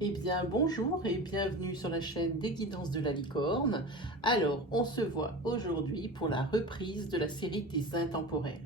Eh bien, bonjour et bienvenue sur la chaîne des Guidances de la Licorne. Alors, on se voit aujourd'hui pour la reprise de la série des intemporels.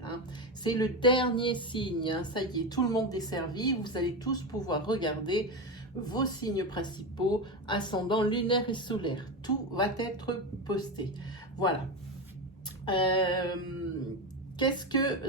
C'est le dernier signe, ça y est, tout le monde est servi. Vous allez tous pouvoir regarder vos signes principaux, ascendant, lunaire et solaire. Tout va être posté. Voilà.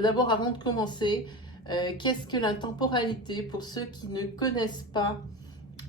D'abord, avant de commencer, qu'est-ce que l'intemporalité pour ceux qui ne connaissent pas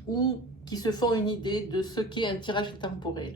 ou qui se font une idée de ce qu'est un tirage intemporel?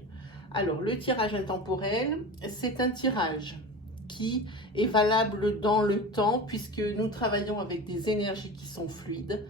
Alors, le tirage intemporel, c'est un tirage qui est valable dans le temps puisque nous travaillons avec des énergies qui sont fluides.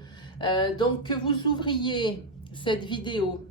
Donc, que vous ouvriez cette vidéo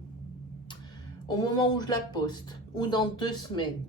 au moment où je la poste, ou dans 2 semaines,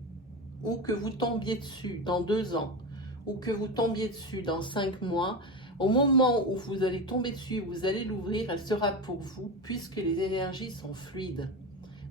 ou que vous tombiez dessus dans 2 ans, ou que vous tombiez dessus dans 5 mois, au moment où vous allez tomber dessus, vous allez l'ouvrir, elle sera pour vous, puisque les énergies sont fluides.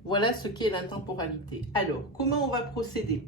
Voilà ce qu'est l'intemporalité. Alors, comment on va procéder?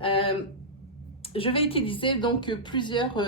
Je vais utiliser donc plusieurs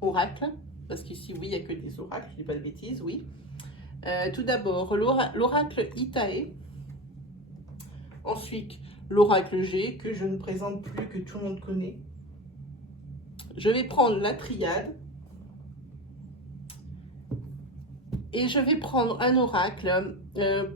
oracles, parce qu'ici, oui, il n'y a que des oracles, je ne dis pas de bêtises, oui. Tout d'abord, l'oracle Itae. Ensuite, l'oracle G, que je ne présente plus, que tout le monde connaît. Je vais prendre la triade. Et je vais prendre un oracle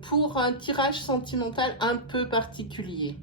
pour un tirage sentimental un peu particulier.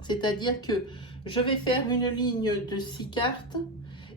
C'est-à-dire que je vais faire une ligne de 6 cartes.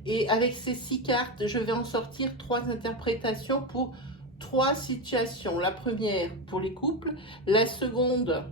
Et avec ces 6 cartes, je vais en sortir 3 interprétations pour 3 situations. La première pour les couples, la seconde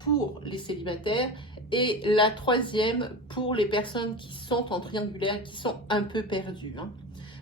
pour les célibataires et la troisième pour les personnes qui sont en triangulaire, qui sont un peu perdues.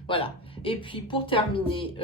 Voilà. Et puis pour terminer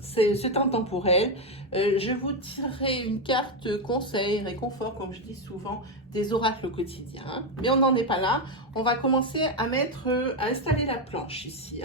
c'est intemporel, je vous tirerai une carte conseil, réconfort, comme je dis souvent, des oracles quotidiens. Mais on n'en est pas là. On va commencer à installer la planche ici.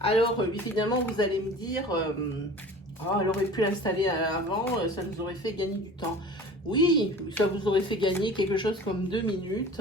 Alors, évidemment, vous allez me dire, oh, elle aurait pu l'installer avant, ça nous aurait fait gagner du temps. Oui, ça vous aurait fait gagner quelque chose comme 2 minutes.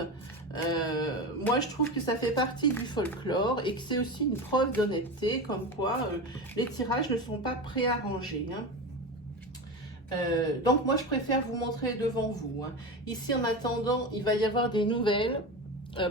Moi, je trouve que ça fait partie du folklore et que c'est aussi une preuve d'honnêteté, comme quoi les tirages ne sont pas préarrangés. Donc, moi, je préfère vous montrer devant vous. Ici, en attendant, il va y avoir des nouvelles.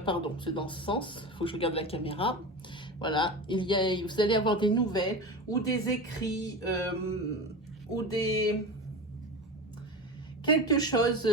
Pardon, c'est dans ce sens. Il faut que je regarde la caméra. Voilà, vous allez avoir des nouvelles ou des écrits ou quelque chose,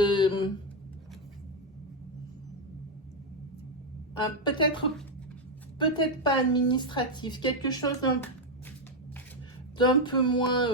peut-être pas administratif, quelque chose d'un peu moins,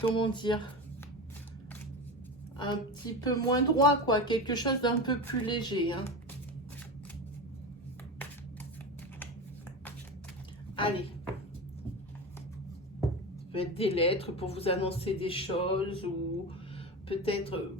comment dire, un petit peu moins droit, quoi, quelque chose d'un peu plus léger. Allez. Ça peut être des lettres pour vous annoncer des choses ou peut-être,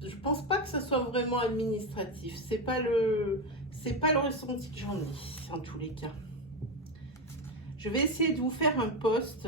je pense pas que ça soit vraiment administratif. C'est pas le ressenti que j'en ai en tous les cas. Je vais essayer de vous faire un post.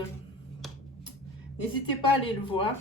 N'hésitez pas à aller le voir.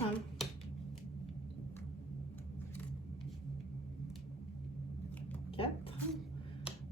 4,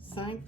5,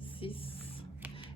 6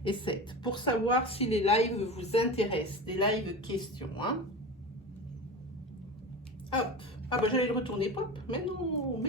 et 7. Pour savoir si les lives vous intéressent, des lives questions. Hop. Ah bah j'allais le retourner, pop. Mais non,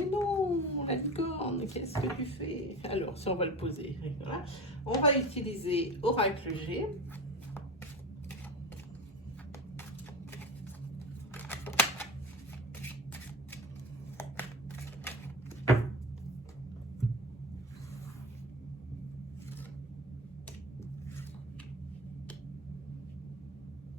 la licorne, qu'est-ce que tu fais? Alors, ça on va le poser. Voilà. On va utiliser Oracle G.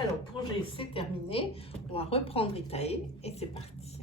Alors, pour G, c'est terminé. On va reprendre Itae et c'est parti.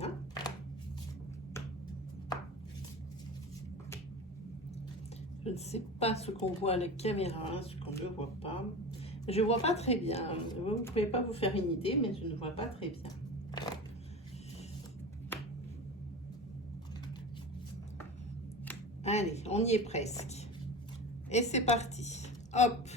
Je ne sais pas ce qu'on voit à la caméra, ce qu'on ne voit pas. Je ne vois pas très bien. Vous ne pouvez pas vous faire une idée, mais je ne vois pas très bien. Allez, on y est presque. Et c'est parti. Hop,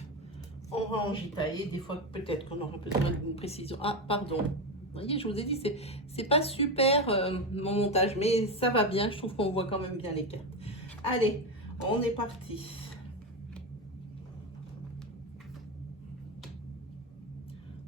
on range tailler. Des fois, peut-être qu'on aura besoin d'une précision. Ah, pardon. Vous voyez, je vous ai dit, c'est pas super mon montage, mais ça va bien. Je trouve qu'on voit quand même bien les cartes. Allez, on est parti.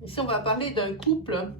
Ici, on va parler d'un couple,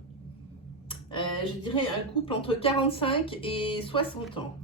je dirais un couple entre 45 et 60 ans.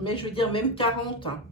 Mais je veux dire même 40 ans.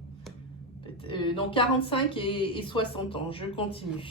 Donc 45 et 60 ans. Je continue.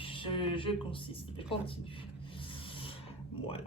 Je continue. Voilà.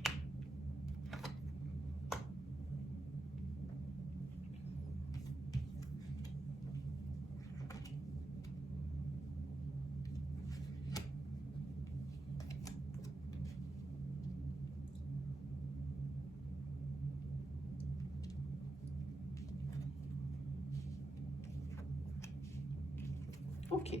Ok. Il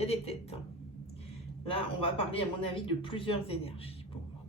y a des têtes. Là, on va parler, à mon avis, de plusieurs énergies pour moi.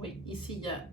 Oui, ici, il y a...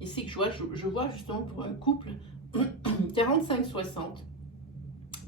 Ici, je vois justement pour un couple 45-60,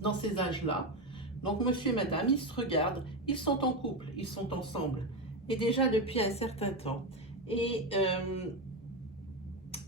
dans ces âges-là. Donc, monsieur et madame, ils se regardent, ils sont en couple, ils sont ensemble. Et déjà depuis un certain temps. Et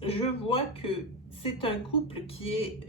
je vois que c'est un couple qui est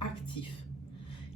actif.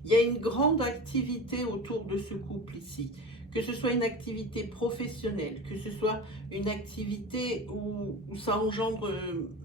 Il y a une grande activité autour de ce couple ici. Que ce soit une activité professionnelle, que ce soit une activité où ça engendre...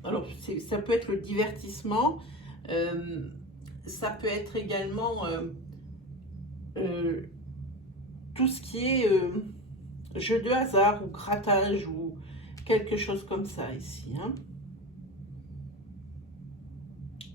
alors, ça peut être le divertissement, ça peut être également tout ce qui est jeu de hasard ou grattage ou quelque chose comme ça ici. Hein.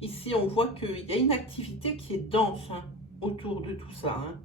Ici, on voit qu'il y a une activité qui est dense hein, autour de tout ça. Hein.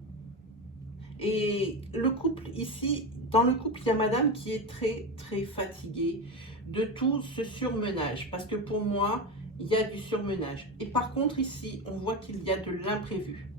Et le couple, ici, dans le couple, il y a madame qui est très fatiguée de tout ce surmenage. Parce que pour moi, il y a du surmenage. Et par contre, ici, on voit qu'il y a de l'imprévu.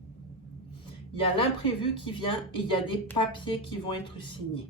Il y a l'imprévu qui vient et il y a des papiers qui vont être signés.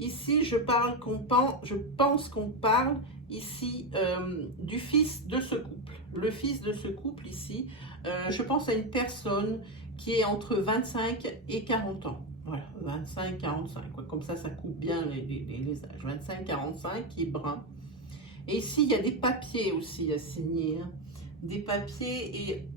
Ici, je pense qu'on parle ici du fils de ce couple. Le fils de ce couple ici, je pense à une personne qui est entre 25 et 40 ans. Voilà, 25-45, comme ça coupe bien les âges. 25-45 qui est brun. Et ici, il y a des papiers aussi à signer. Hein. Des papiers et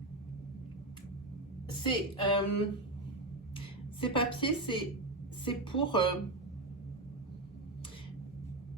ces papiers, c'est pour...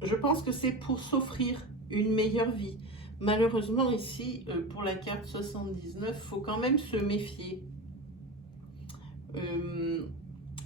je pense que c'est pour s'offrir une meilleure vie. Malheureusement, ici, pour la carte 79, il faut quand même se méfier.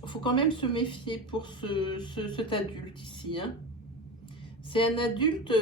Faut quand même se méfier pour cet adulte ici. Hein. C'est un adulte...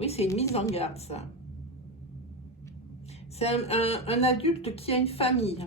oui, c'est une mise en garde, ça. C'est un adulte qui a une famille,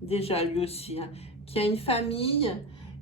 déjà, lui aussi. Hein, qui a une famille...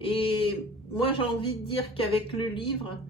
Et moi, j'ai envie de dire qu'avec le livre,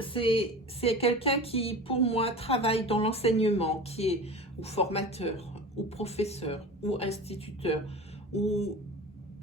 c'est quelqu'un qui, pour moi, travaille dans l'enseignement, qui est ou formateur, ou professeur, ou instituteur, ou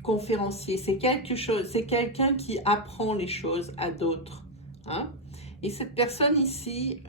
conférencier. C'est quelque chose, c'est quelqu'un qui apprend les choses à d'autres. Hein? Et cette personne ici...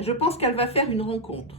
je pense qu'elle va faire une rencontre.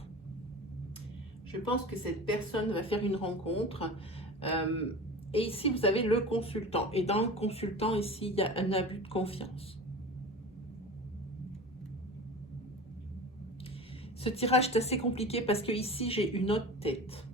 Je pense que cette personne va faire une rencontre. Et ici, vous avez le consultant. Et dans le consultant, ici, il y a un abus de confiance. Ce tirage est assez compliqué parce que ici, j'ai une autre tête.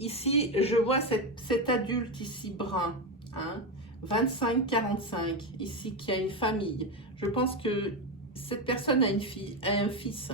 Ici, je vois cet adulte ici brun, hein, 25-45, ici qui a une famille. Je pense que cette personne a un fils.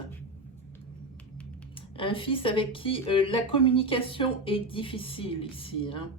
Un fils avec qui la communication est difficile ici. Hein.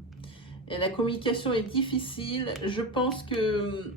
Et la communication est difficile. Je pense que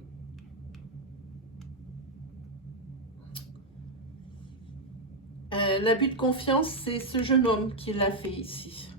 l'abus de confiance, c'est ce jeune homme qui l'a fait ici.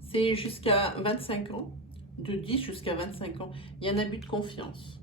C'est jusqu'à 25 ans, de 10 jusqu'à 25 ans. Il y a un abus de confiance.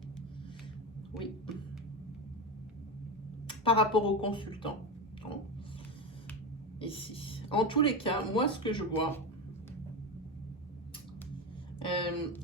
Oui. Par rapport au consultant. Ici. En tous les cas, moi, ce que je vois,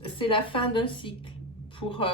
c'est la fin d'un cycle pour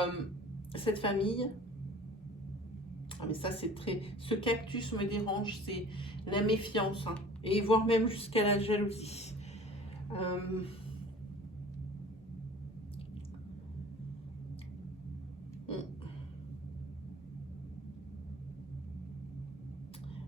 cette famille. Ah, mais ça, c'est très... Ce cactus me dérange, c'est la méfiance, hein, et voire même jusqu'à la jalousie.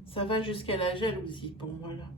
Ça va jusqu'à la jalousie pour moi, là.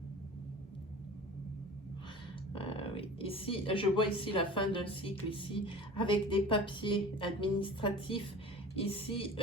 Oui. Ici, je vois ici la fin d'un cycle, ici, avec des papiers administratifs. Ici,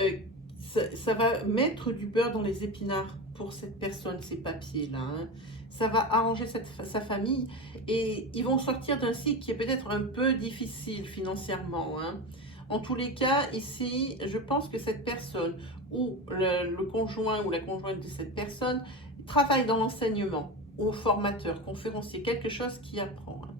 ça va mettre du beurre dans les épinards pour cette personne, ces papiers-là. Hein. Ça va arranger sa famille et ils vont sortir d'un cycle qui est peut-être un peu difficile financièrement. Hein. En tous les cas, ici, je pense que cette personne ou le conjoint ou la conjointe de cette personne travaille dans l'enseignement, ou formateur, conférencier, quelque chose qui apprend. Hein.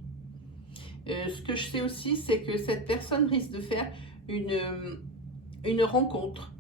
Ce que je sais aussi, c'est que cette personne risque de faire une rencontre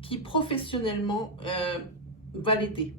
qui professionnellement va l'aider.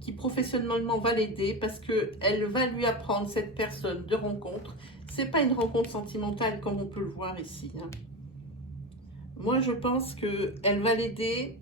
Qui professionnellement va l'aider parce qu'elle va lui apprendre, cette personne de rencontre. C'est pas une rencontre sentimentale comme on peut le voir ici. Hein. Moi, je pense qu'elle va l'aider.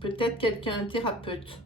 Peut-être quelqu'un, un thérapeute,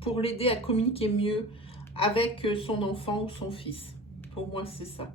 pour l'aider à communiquer mieux avec son enfant ou son fils. Pour moi, c'est ça.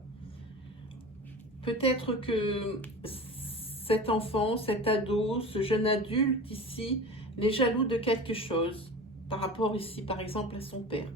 Peut-être que cet enfant, cet ado, ce jeune adulte ici, les jaloux de quelque chose, par rapport ici, par exemple, à son père.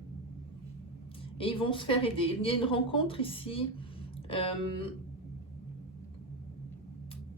Et ils vont se faire aider. Il y a une rencontre ici.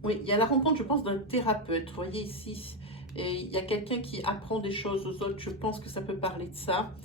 Oui, il y a la rencontre, je pense, d'un thérapeute. Vous voyez ici, et il y a quelqu'un qui apprend des choses aux autres. Je pense que ça peut parler de ça.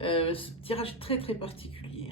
Ce tirage très, très particulier.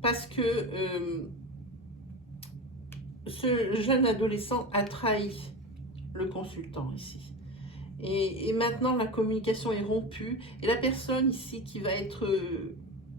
Parce que ce jeune adolescent a trahi le consultant ici. Et maintenant, la communication est rompue. Et la personne ici qui va être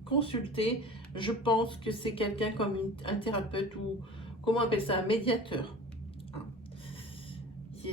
consultée, je pense que c'est quelqu'un comme un thérapeute ou, comment on appelle ça, un médiateur. Hein.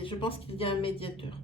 Je pense qu'il y a un médiateur.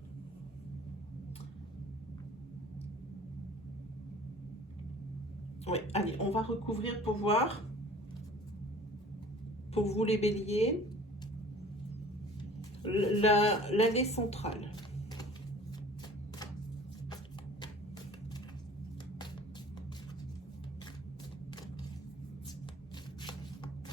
Oui, allez, on va recouvrir pour voir. Pour vous les béliers. L'allée centrale.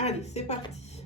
Allez, c'est parti.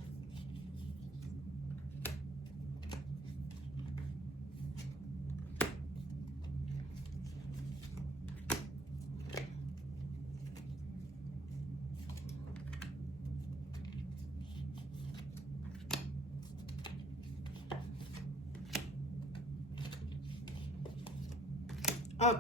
Hop,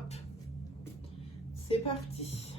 c'est parti.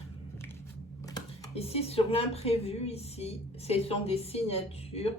Ici, sur l'imprévu, ici, ce sont des signatures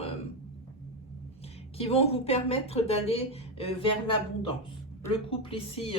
qui vont vous permettre d'aller vers l'abondance. Le couple ici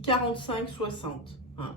45-60. Hein.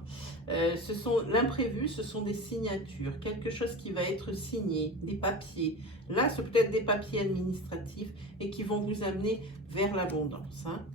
L'imprévu, ce sont des signatures, quelque chose qui va être signé, des papiers. Là, c'est peut-être des papiers administratifs et qui vont vous amener vers l'abondance. Hein.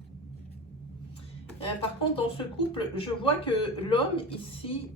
Par contre, dans ce couple, je vois que l'homme ici,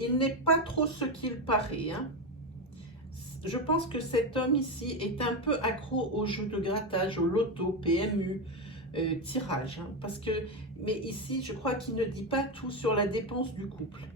il n'est pas trop ce qu'il paraît. Hein. Je pense que cet homme ici est un peu accro au jeu de grattage, au loto, PMU, tirage. Hein, mais ici, je crois qu'il ne dit pas tout sur la dépense du couple.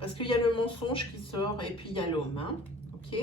Parce qu'il y a le mensonge qui sort et puis il y a l'homme. Hein, ok.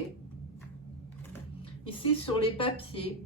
Ici, sur les papiers,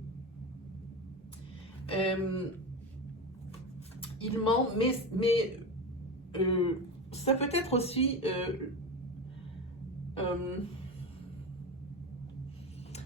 il ment, mais ça peut être aussi...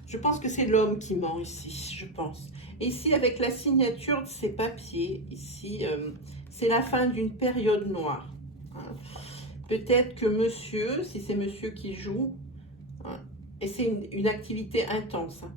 je pense que c'est l'homme qui ment ici, je pense. Et ici, avec la signature de ces papiers, ici, c'est la fin d'une période noire. Hein. Peut-être que monsieur, si c'est monsieur qui joue, hein, et c'est une activité intense, hein,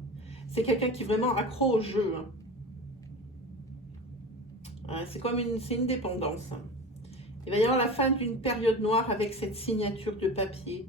c'est quelqu'un qui est vraiment accro au jeu. Hein. Hein, c'est comme une dépendance. Hein. Il va y avoir la fin d'une période noire avec cette signature de papier.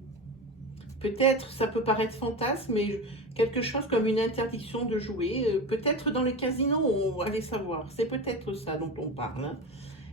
Peut-être, ça peut paraître fantasme, mais quelque chose comme une interdiction de jouer. Peut-être dans les casinos, on va aller savoir. C'est peut-être ça dont on parle. Hein.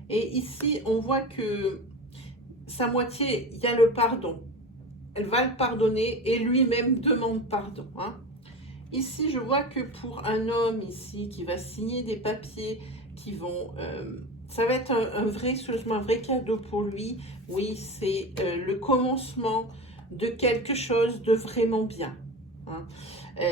Et ici, on voit que sa moitié, il y a le pardon. Elle va le pardonner et lui-même demande pardon. Hein. Ici, je vois que pour un homme ici qui va signer des papiers qui vont... ça va être un vrai cadeau pour lui. Oui, c'est le commencement de quelque chose de vraiment bien. Hein.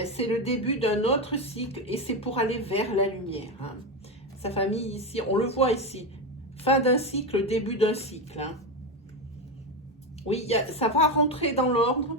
C'est le début d'un autre cycle et c'est pour aller vers la lumière. Hein. Sa famille ici, on le voit ici, fin d'un cycle, début d'un cycle. Hein. Oui, ça va rentrer dans l'ordre.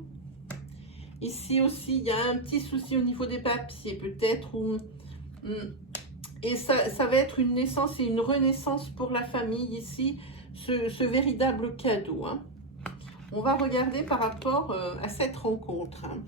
Ici aussi, il y a un petit souci au niveau des papiers, peut-être. Et ça va être une naissance et une renaissance pour la famille ici, ce véritable cadeau. Hein. On va regarder par rapport à cette rencontre. Hein.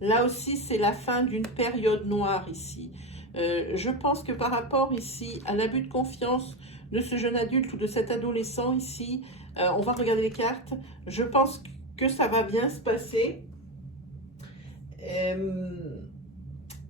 Là aussi, c'est la fin d'une période noire ici. Je pense que par rapport ici à l'abus de confiance de ce jeune adulte ou de cet adolescent ici, on va regarder les cartes. Je pense que ça va bien se passer.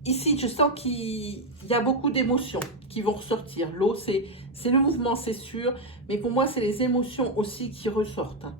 Ici, je sens qu'il y a beaucoup d'émotions qui vont ressortir. L'eau, c'est le mouvement, c'est sûr. Mais pour moi, c'est les émotions aussi qui ressortent. Hein.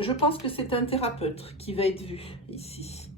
Je pense que c'est un thérapeute qui va être vu ici.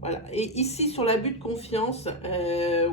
Voilà. Et ici, sur l'abus de confiance,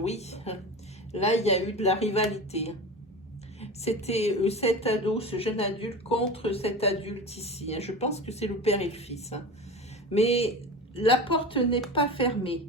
oui, là, il y a eu de la rivalité. C'était cet ado, ce jeune adulte, contre cet adulte ici. Hein. Je pense que c'est le père et le fils. Hein. Mais la porte n'est pas fermée.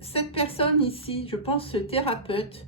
Cette personne ici, je pense, ce thérapeute,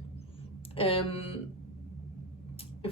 va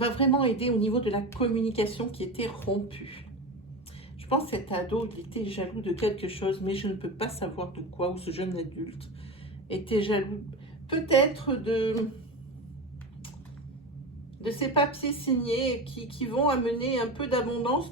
vraiment aider au niveau de la communication qui était rompue. Je pense que cet ado, il était jaloux de quelque chose, mais je ne peux pas savoir de quoi, ou ce jeune adulte était jaloux. Peut-être de ces papiers signés qui vont amener un peu d'abondance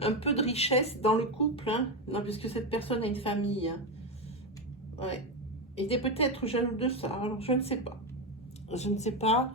un peu de richesse dans le couple, hein, non, puisque cette personne a une famille. Hein. Ouais. Il est peut-être jaloux de ça, alors je ne sais pas. Je ne sais pas.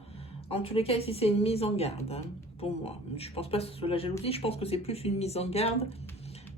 En tous les cas, ici, c'est une mise en garde, hein, pour moi. Je ne pense pas que ce soit la jalousie, je pense que c'est plus une mise en garde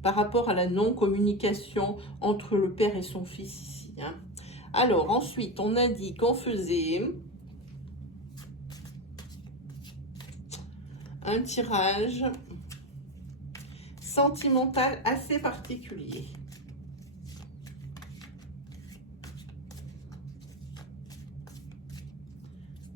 par rapport à la non-communication entre le père et son fils ici. Hein. Alors, ensuite, on a dit qu'on faisait un tirage sentimental assez particulier.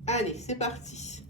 Allez, c'est parti.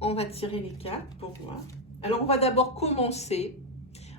On va tirer les cartes pour voir. Alors, on va d'abord commencer.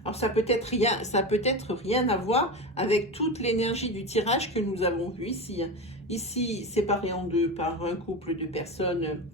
Alors, ça peut être rien à voir avec toute l'énergie du tirage que nous avons vu ici. Ici, séparé en deux par un couple de personnes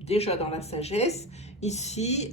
déjà dans la sagesse. Ici,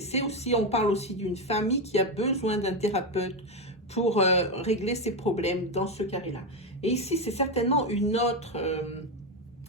c'est aussi, on parle aussi d'une famille qui a besoin d'un thérapeute pour régler ses problèmes dans ce carré-là. Et ici, c'est certainement une autre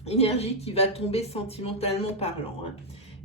énergie qui va tomber sentimentalement parlant. Hein.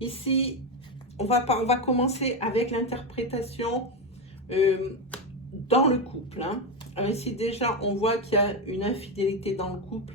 Ici, on va commencer avec l'interprétation dans le couple. Hein. Alors ici, déjà, on voit qu'il y a une infidélité dans le couple.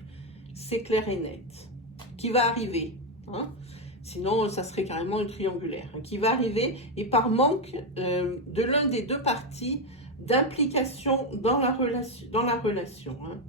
C'est clair et net. Qui va arriver. Hein. Sinon, ça serait carrément une triangulaire. Hein, qui va arriver et par manque de l'un des deux parties d'implication dans la relation. Hein.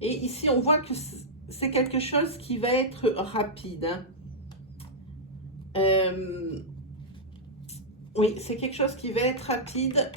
Et ici, on voit que c'est quelque chose qui va être rapide. Hein. Oui, c'est quelque chose qui va être rapide,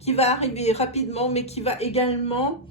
qui va arriver rapidement, mais qui va également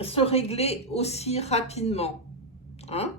se régler aussi rapidement. Hein.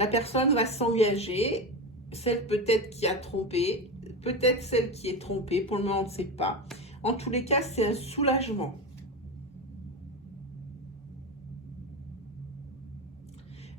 La personne va s'engager, celle peut-être qui a trompé, peut-être celle qui est trompée, pour le moment on ne sait pas. En tous les cas, c'est un soulagement.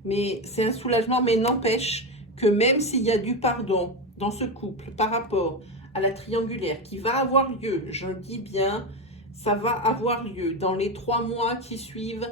Mais c'est un soulagement, mais n'empêche que même s'il y a du pardon dans ce couple par rapport à la triangulaire qui va avoir lieu, je dis bien, ça va avoir lieu dans les 3 mois qui suivent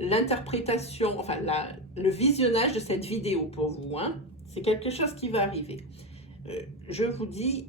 l'interprétation, enfin le visionnage de cette vidéo pour vous. Hein. C'est quelque chose qui va arriver. Je vous dis,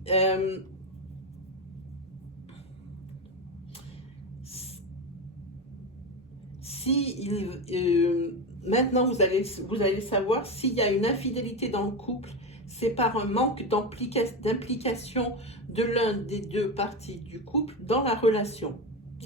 maintenant vous allez savoir s'il y a une infidélité dans le couple, c'est par un manque d'implication de l'un des deux parties du couple dans la relation.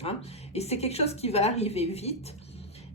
Hein. Et c'est quelque chose qui va arriver vite.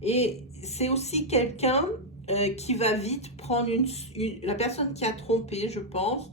Et c'est aussi quelqu'un qui va vite prendre la personne qui a trompé, je pense,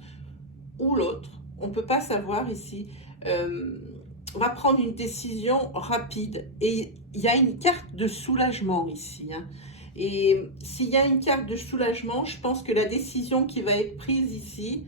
ou l'autre, on ne peut pas savoir ici, va prendre une décision rapide. Et il y a une carte de soulagement ici. Hein. Et s'il y a une carte de soulagement, je pense que la décision qui va être prise ici,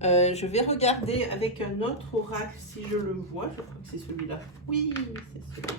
je vais regarder avec un autre oracle si je le vois. Je crois que c'est celui-là. Oui, c'est celui-là.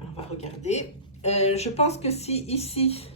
On va regarder. Je pense que si ici,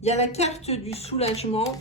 il y a la carte du soulagement,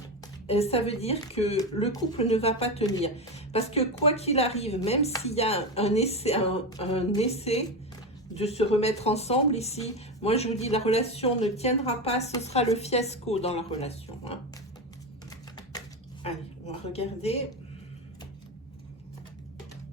ça veut dire que le couple ne va pas tenir. Parce que quoi qu'il arrive, même s'il y a un essai de se remettre ensemble ici, moi je vous dis la relation ne tiendra pas, ce sera le fiasco dans la relation. Hein. Allez, on va regarder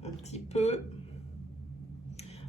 un petit peu.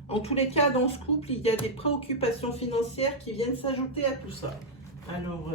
En tous les cas, dans ce couple, il y a des préoccupations financières qui viennent s'ajouter à tout ça. Alors,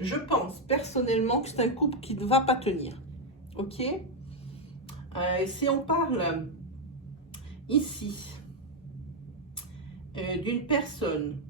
je pense personnellement que c'est un couple qui ne va pas tenir. Ok? Si on parle ici d'une personne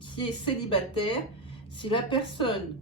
qui est célibataire, si la personne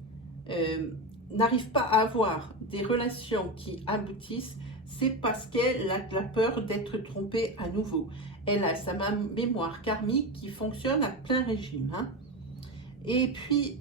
n'arrive pas à avoir des relations qui aboutissent, c'est parce qu'elle a la peur d'être trompée à nouveau. Elle a sa mémoire karmique qui fonctionne à plein régime. Hein. Et puis,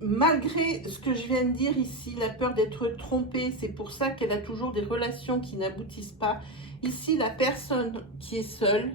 malgré ce que je viens de dire ici, la peur d'être trompée, c'est pour ça qu'elle a toujours des relations qui n'aboutissent pas. Ici, la personne qui est seule,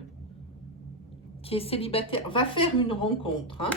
qui est célibataire, va faire une rencontre. Hein.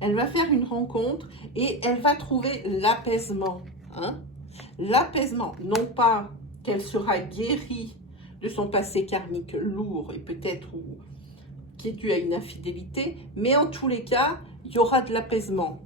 Elle va faire une rencontre et elle va trouver l'apaisement. Hein. L'apaisement, non pas qu'elle sera guérie de son passé karmique lourd et peut-être qui est dû à une infidélité, mais en tous les cas, il y aura de l'apaisement.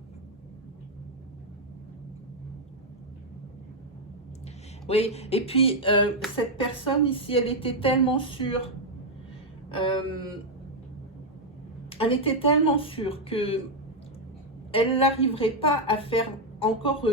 Oui, et puis cette personne ici, elle était tellement sûre, que elle n'arriverait pas à faire encore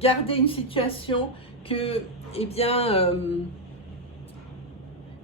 garder une situation que, eh bien,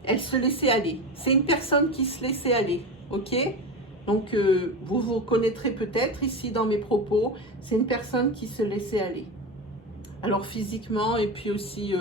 elle se laissait aller. C'est une personne qui se laissait aller, ok? Donc, vous vous reconnaîtrez peut-être ici dans mes propos, c'est une personne qui se laissait aller. Alors, physiquement, et puis aussi,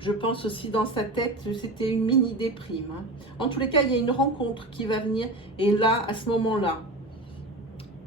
je pense aussi dans sa tête, c'était une mini-déprime. Hein. En tous les cas, il y a une rencontre qui va venir, et là, à ce moment-là,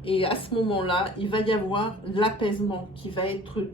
il va y avoir l'apaisement qui va être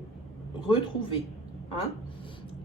retrouvé. Hein.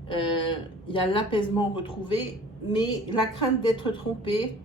Il y a l'apaisement retrouvé, mais la crainte d'être trompé,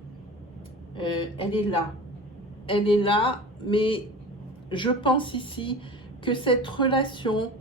elle est là. Elle est là, mais je pense ici que cette relation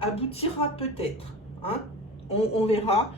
aboutira peut-être. Hein. On verra.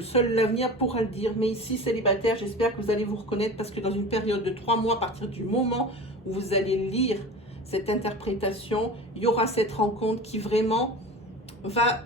Seul l'avenir pourra le dire. Mais ici, célibataire, j'espère que vous allez vous reconnaître parce que dans une période de 3 mois, à partir du moment où vous allez lire cette interprétation, il y aura cette rencontre qui vraiment va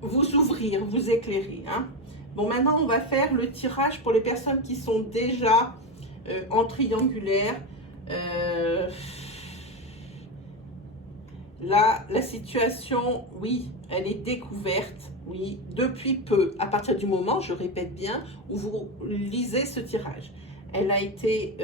vous ouvrir, vous éclairer. Hein. Bon, maintenant, on va faire le tirage pour les personnes qui sont déjà en triangulaire. Là, la situation, oui, elle est découverte, oui, depuis peu, à partir du moment, je répète bien, où vous lisez ce tirage. Elle a été,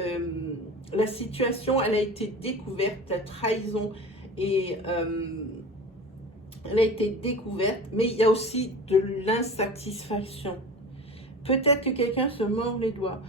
la situation, elle a été découverte, la trahison, et elle a été découverte, mais il y a aussi de l'insatisfaction. Peut-être que quelqu'un se mord les doigts.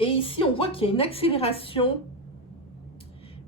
Et ici, on voit qu'il y a une accélération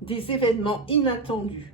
des événements inattendus.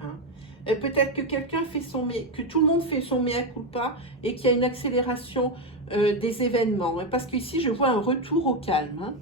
Hein. Peut-être que que tout le monde fait son mea culpa et qu'il y a une accélération des événements. Hein, parce qu'ici, je vois un retour au calme. Hein.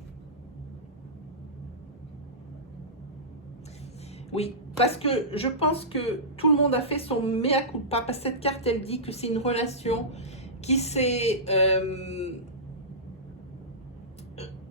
Oui, parce que je pense que tout le monde a fait son mea culpa. Parce que cette carte, elle dit que c'est une relation qui s'est...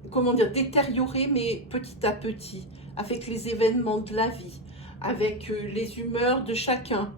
comment dire, détériorée, mais petit à petit, avec les événements de la vie, avec les humeurs de chacun.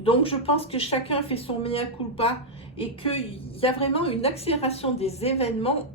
Donc, je pense que chacun fait son mea culpa et qu'il y a vraiment une accélération des événements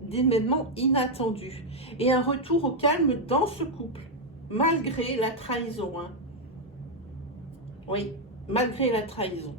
inattendus et un retour au calme dans ce couple, malgré la trahison. Hein. Oui, malgré la trahison.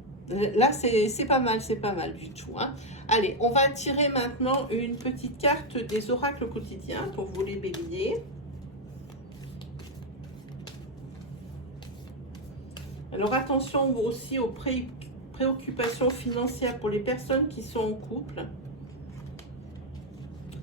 Là, c'est pas mal du tout. Hein. Allez, on va tirer maintenant une petite carte des oracles quotidiens pour vous les béliers. Alors, attention aussi aux préoccupations financières pour les personnes qui sont en couple.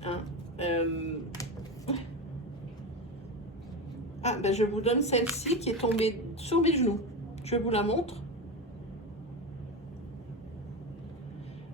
Hein, Ah, ben je vous donne celle-ci qui est tombée sur mes genoux. Je vous la montre.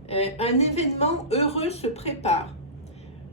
Un événement heureux se prépare.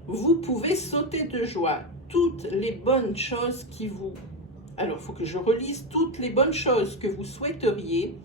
Vous pouvez sauter de joie. Toutes les bonnes choses qui vous... Alors, il faut que je relise. Toutes les bonnes choses que vous souhaiteriez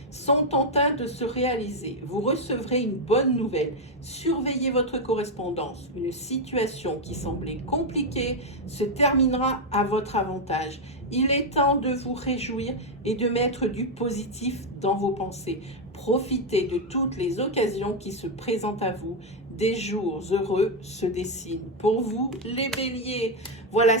sont en train de se réaliser. Vous recevrez une bonne nouvelle. Surveillez votre correspondance. Une situation qui semblait compliquée se terminera à votre avantage. Il est temps de vous réjouir et de mettre du positif dans vos pensées. Profitez de toutes les occasions qui se présentent à vous. Des jours heureux se dessinent. Pour vous, les béliers, voilà,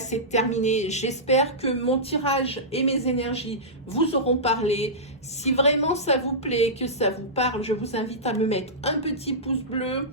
c'est terminé. J'espère que mon tirage et mes énergies vous auront parlé. Si vraiment ça vous plaît, que ça vous parle, je vous invite à me mettre un petit pouce bleu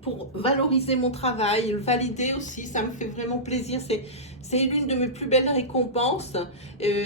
pour valoriser mon travail, le valider aussi, ça me fait vraiment plaisir. C'est l'une de mes plus belles récompenses,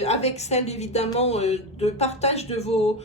avec celle évidemment de partage de vos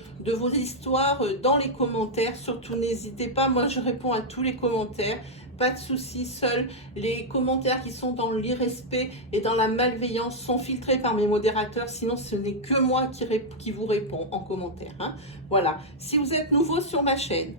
histoires dans les commentaires. Surtout n'hésitez pas, moi je réponds à tous les commentaires, pas de souci. Seuls les commentaires qui sont dans l'irrespect et dans la malveillance sont filtrés par mes modérateurs, sinon ce n'est que moi qui vous réponds en commentaire. Hein. Voilà, si vous êtes nouveau sur ma chaîne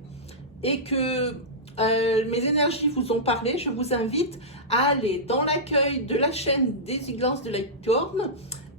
et que mes énergies vous ont parlé, je vous invite à aller dans l'accueil de la chaîne des Glances de la Licorne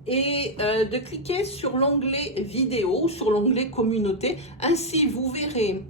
et de cliquer sur l'onglet vidéo ou sur l'onglet communauté. Ainsi, vous verrez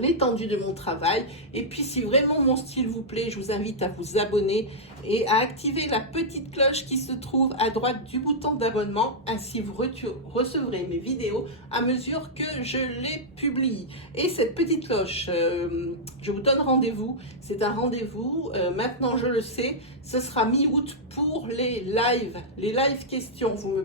l'étendue de mon travail. Et puis, si vraiment mon style vous plaît, je vous invite à vous abonner et à activer la petite cloche qui se trouve à droite du bouton d'abonnement. Ainsi, vous recevrez mes vidéos à mesure que je les publie. Et cette petite cloche, je vous donne rendez-vous. C'est un rendez-vous. Maintenant, je le sais, ce sera mi-août pour les lives. Les live questions. Vous me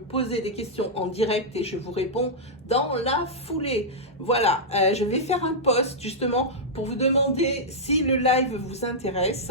posez des questions en direct et je vous réponds dans la foulée. Voilà, je vais faire un post justement pour vous demander si le live vous intéresse.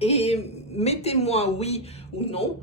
Et mettez-moi oui ou non.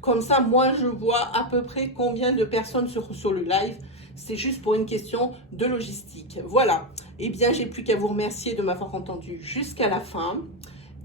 Comme ça, moi, je vois à peu près combien de personnes seront sur le live. C'est juste pour une question de logistique. Voilà. Eh bien, j'ai plus qu'à vous remercier de m'avoir entendu jusqu'à la fin.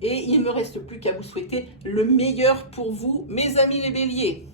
Et il ne me reste plus qu'à vous souhaiter le meilleur pour vous, mes amis les béliers.